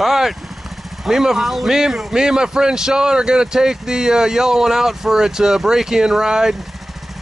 All right. Me and my friend Sean are gonna take the yellow one out for its break-in ride.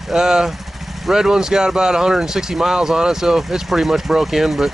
Red one's got about 160 miles on it, so it's pretty much broke in. But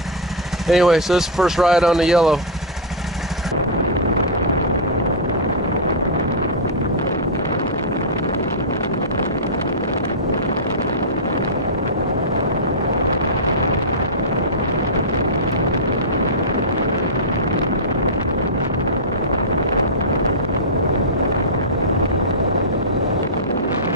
anyway, so this is the first ride on the yellow.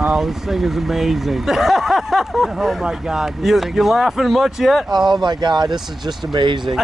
Oh, this thing is amazing. Oh my God. You laughing much yet? Oh my God, this is just amazing.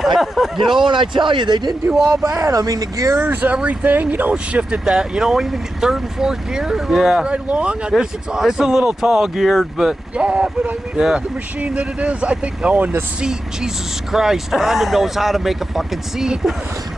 You know, when I tell you, they didn't do all bad. I mean, the gears, everything, you don't shift it that, you know, even third and fourth gear, it runs right along. I think it's awesome. It's a little tall geared, but... Yeah, but I mean, for the machine that it is, I think, oh, and the seat, Jesus Christ, Honda knows how to make a fucking seat.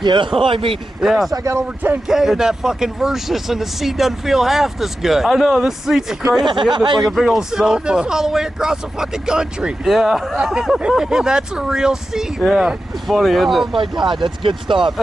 You know, I mean, Christ, I got over 10K in that fucking Versus, and the seat doesn't feel half this good. I know, this seat's crazy, isn't it? It's like a big old sofa. This all the way across the fucking country. Yeah. And that's a real seat, yeah, man. It's funny, isn't it? Oh my God, that's good stuff.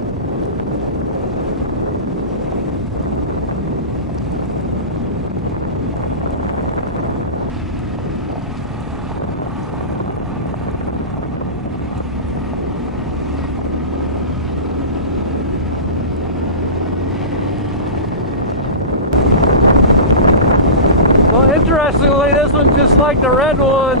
Interestingly, this one's just like the red one.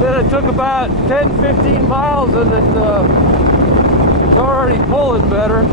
Then it took about 10-15 miles and it's already pulling better.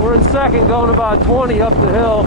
We're in second, going about 20 up the hill.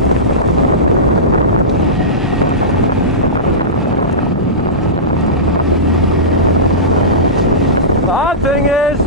The odd thing is,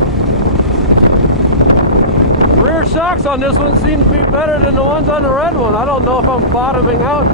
rear shocks on this one seem to be better than the ones on the red one. I don't know if I'm bottoming out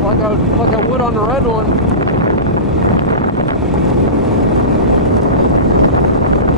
like I would on the red one.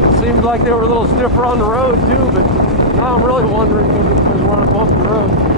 It seemed like they were a little stiffer on the road too, but now I'm really wondering if it's because we're on a bumpy road.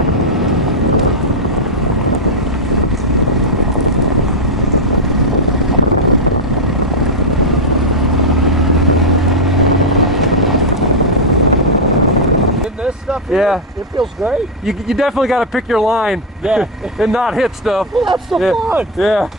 This stuff, yeah, it feels great. You definitely got to pick your line, yeah, and not hit stuff. Well, that's the fun. Yeah.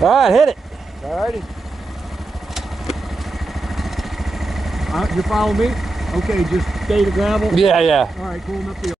All right, hit it. Alrighty. You follow me? Okay, just stay to gravel. Yeah, yeah. All right, cool enough.